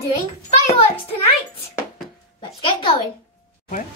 are doing fireworks tonight. Let's get going. What?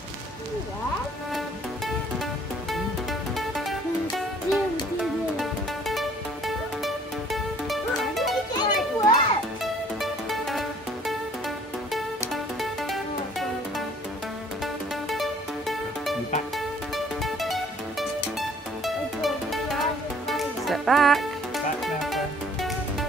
Step back. Back now, friend.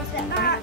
Step back.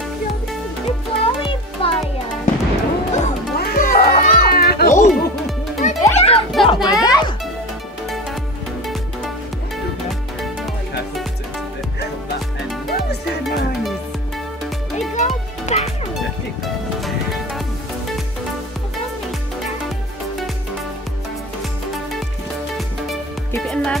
Keep it in there.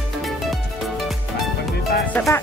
Step back.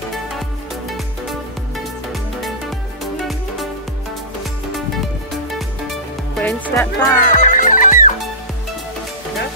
Quinn, step back.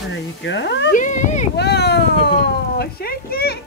There you go. Yeah. Whoa! Shake it.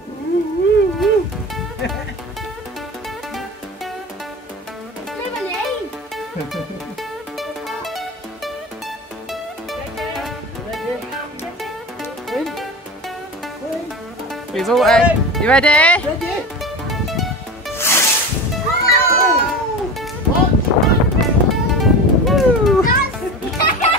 He's all ready. You ready? Ready?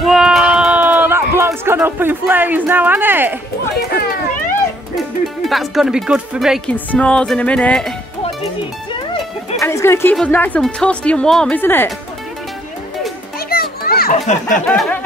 Whoa! That block's gone up in flames now, hasn't it? That's going to be good for making s'mores in a minute. What did he do? And it's going to keep us nice and toasty and warm, isn't it? I got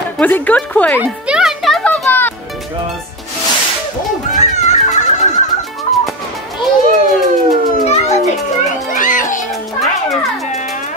one. Was it good, Quinn? Do another one. There it goes.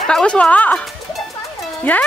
That was what? Yeah.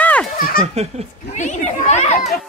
Green as well.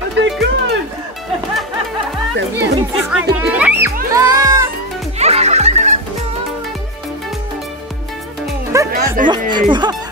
Are they good?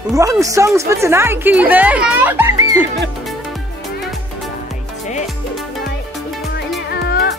Wrong songs for tonight, Keavy. Light it. He's lighting it up.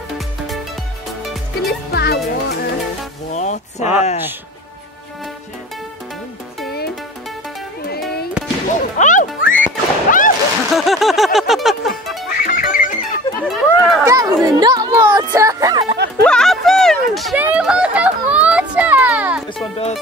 It's gonna splatter water. Watch. 2, 3. Oh! That was not water. What happened? There wasn't water. This one does.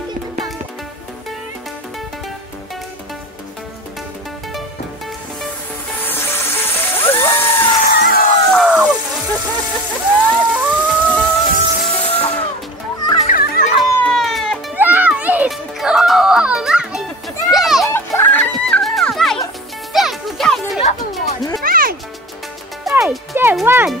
One.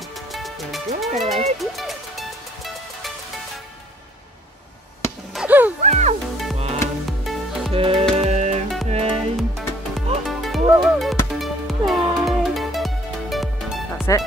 That's it.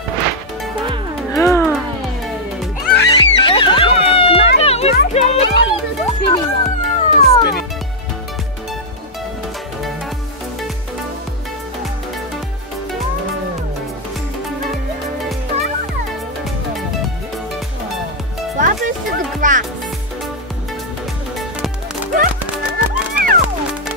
What happens to the grass?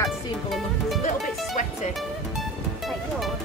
start to see him go and look. He's a little bit sweaty. Like yours.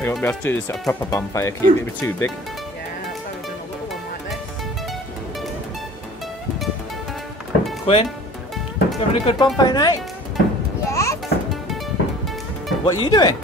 We won't be able to do this at a proper bonfire, Keavy. It'll be too big. Yeah, that's why we've done a little one like this. Quinn, you having a good bonfire night? Yes. What are you doing?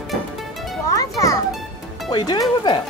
Water. What are you doing with it?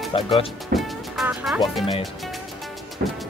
Is that good? Uh-huh. What have you made?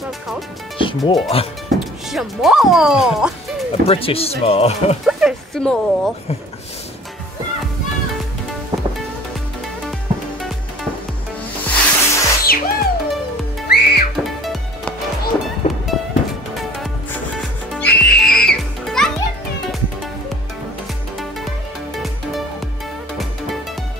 What's it called? S'more. Smore. A British s'more. Small.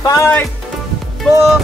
Five, 4.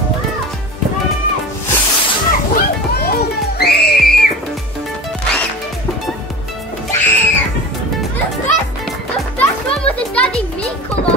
That's one with the daddy meat colour.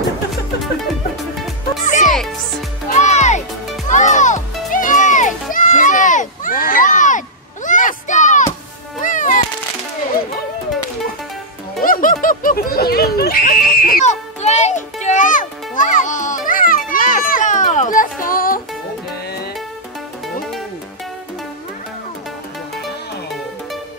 6, 5, 4, 3, 2, 1. Blast off! Blast off!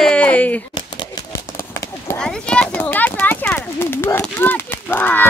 Yay! Subscribe to our channel. Bye.